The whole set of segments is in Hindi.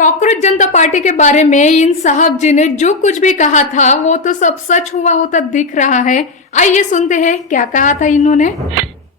कॉकरोच जनता पार्टी के बारे में इन साहब जी ने जो कुछ भी कहा था वो तो सब सच हुआ होता दिख रहा है। आइए सुनते हैं क्या कहा था इन्होंने।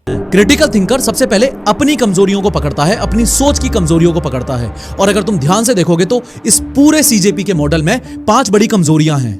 क्रिटिकल थिंकर सबसे पहले अपनी कमजोरियों को पकड़ता है, अपनी सोच की कमजोरियों को पकड़ता है। और अगर तुम ध्यान से देखोगे तो इस पूरे सीजेपी के मॉडल में 5 बड़ी कमजोरियां हैं।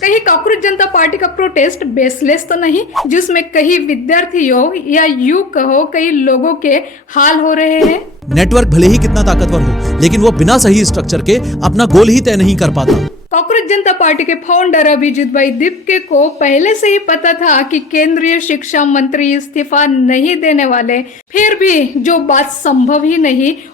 कहीं कॉकरोच जनता पार्टी का प्रोटेस्ट बेसलेस तो नहीं, जिसमें कई विद्यार्थियों या यूं कहो कई लोगों के हाल हो रहे हैं। नेटवर्क भले ही कितना ताकतवर हो, लेकिन वो बिना सही स्ट्रक्चर के अपना गोल ही तय नहीं कर पाता। कॉकरोच जनता पार्टी के फाउंडर अभिजीत भाई दीपके को पहले से ही पता था कि केंद्रीय शिक्षा मंत्री इस्तीफा नहीं देने वाले, फिर भी जो बात संभव ही नहीं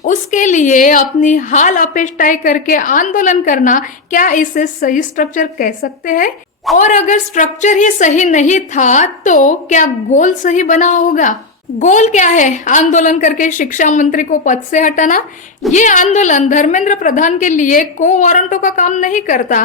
उसके लिए अपनी हाल अपेष्टाई करके आंदोलन करना, क्या इसे सही स्ट्रक्चर कह सकते हैं? और अगर स्ट्रक्चर ही सही नहीं था तो क्या गोल सही बना होगा? गोल क्या है? आंदोलन करके शिक्षा मंत्री को पद से हटाना। ये आंदोलन धर्मेंद्र प्रधान के लिए को वारंटों का काम नहीं करता।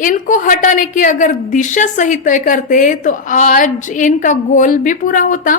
इनको हटाने की अगर दिशा सही तय करते तो आज इनका गोल भी पूरा होता।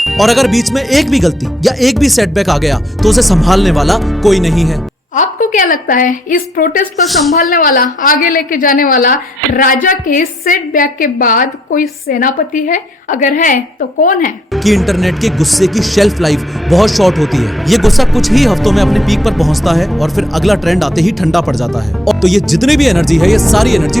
और अगर बीच में एक भी गलती या एक भी सेटबैक आ गया तो उसे संभालने वाला कोई नहीं है। आपको क्या लगता है इस प्रोटेस्ट को संभालने वाला, आगे लेके जाने वाला राजा के सेटबैक के बाद कोई सेनापति है? अगर है तो कौन है? कि इंटरनेट के गुस्से की शेल्फ लाइफ बहुत शॉर्ट होती है। ये गुस्सा कुछ ही हफ्तों में अपने पीक पर पहुंचता है और फिर अगला ट्रेंड आते ही ठंडा पड़ जाता है। और तो ये जितनी भी एनर्जी है, ये सारी एनर्जी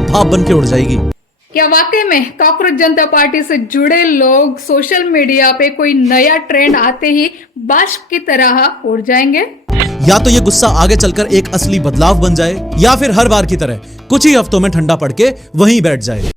भाप बन के उड़ जाएगी। क्या वाकई में कॉकरोच जनता पार्टी से जुड़े लोग सोशल मीडिया पे कोई नया ट्रेंड आते ही बाष्प की तरह उड़ जाएंगे? या तो ये गुस्सा आगे चलकर एक असली बदलाव बन जाए, या फिर हर बार की तरह कुछ ही हफ्तों में ठंडा पड़ के वहीं बैठ जाए।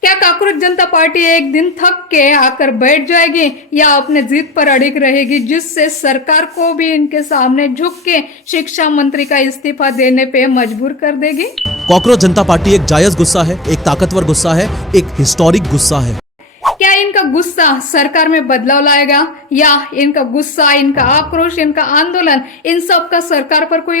क्या कॉकरोच जनता पार्टी एक दिन थक के आकर बैठ जाएगी या अपने जिद पर अड़िग रहेगी, जिससे सरकार को भी इनके सामने झुक के शिक्षा मंत्री का इस्तीफा देने पे मजबूर कर देगी? कॉकरोच जनता पार्टी एक जायज गुस्सा है, एक ताकतवर गुस्सा है, एक हिस्टोरिक गुस्सा है। क्या इनका गुस्सा सरकार में बदलाव लाएगा, या इनका गुस्सा, इनका आक्रोश, इनका आंदोलन, इन सब का सरकार पर कोई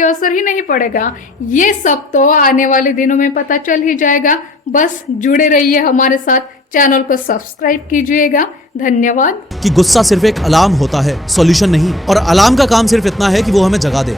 असर ही नहीं पड़ेगा? ये सब तो आने वाले दिनों में पता चल ही जाएगा। बस जुड़े रहिए हमारे साथ, चैनल को सब्सक्राइब कीजिएगा। धन्यवाद। कि गुस्सा सिर्फ एक अलार्म होता है, सॉल्यूशन नहीं। और अलार्म का काम सिर्फ इतना है कि वो हमें जगा दे।